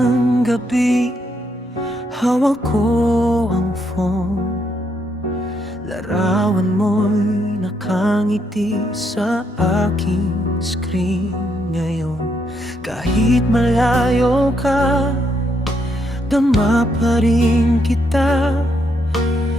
ng gabi, hawak ko ang phone. Larawan mo'y nakangiti sa aking screen ngayon. Kahit malayo ka, dama pa rin kita.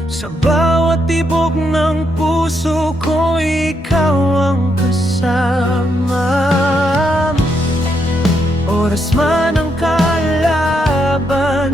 Sa bawat tibok ng puso ko, ikaw ang kasama. Oras man ang kalaban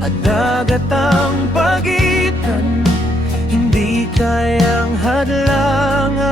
at dagat ang pagitan, hindi kayang hadlangan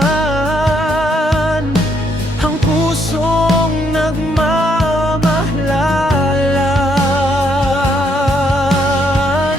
ang pusong nagmamahalan.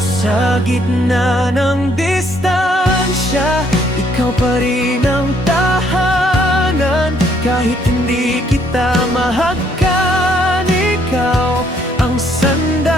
Sa gitna ng distansya, ikaw pa rin ang tahanan. Kahit hindi kita mahagkan, ikaw ang sandalan.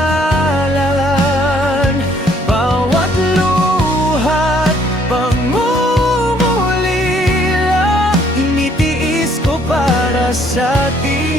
Bawat luhat, pangungulila, initiis ko para sa atin.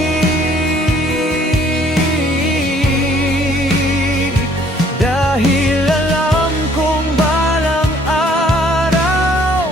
Dahil alam kong balang araw,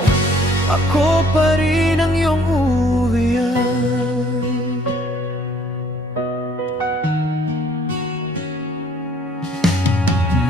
ako pa rin ang iyong uwian.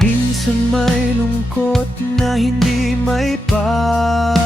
Minsan may lungkot na hindi may paliwanag,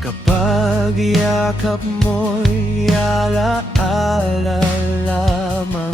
kapag yakap mo'y alaala lamang.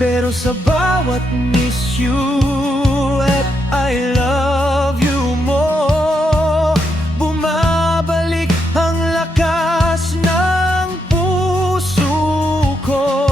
Pero sa bawat miss you at I love you mo, bumabalik ang lakas ng puso ko.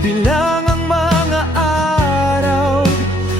Bilang ang mga araw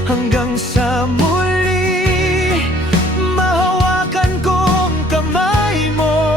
hanggang sa muli, mahawakan kong kamay mo.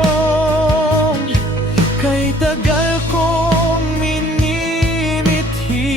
Kay tagal kong minimithi.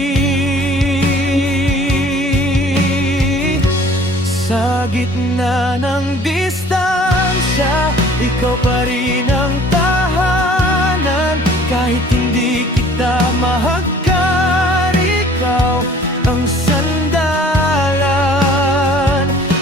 Sa gitna ng distansya, ikaw pa rin ang tahanan. Kahit hindi kita mahagkan, ikaw ang sandalan.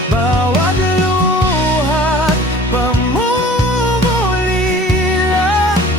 Bawat luhat, pamumulila,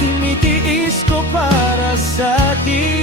tinitiis ko para sa atin.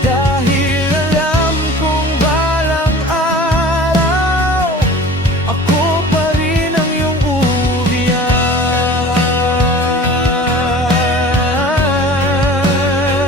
Dahil alam kong balang araw, ako pa rin ang iyong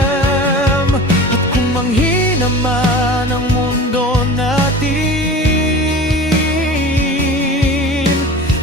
uwiam. At kung manghina man ang mundo natin,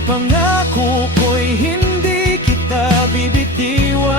pangako ko'y hindi kita bibitiwan.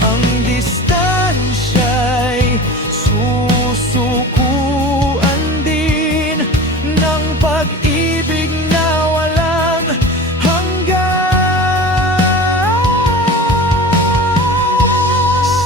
Ang distansya'y susukuan din ng pag-ibig na walang hanggan.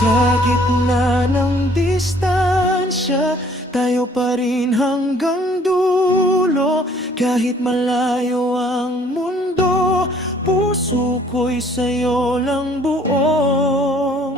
Sa gitna ng distansya, tayo pa rin hanggang dulo. Kahit malayo ang mundo, puso ko'y sa'yo lang buo.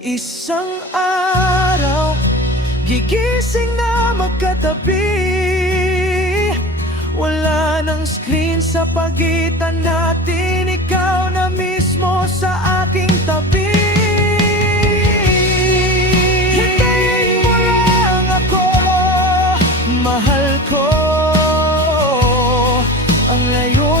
Isang araw, gigising na magkatabi. Wala nang screen sa pagitan natin.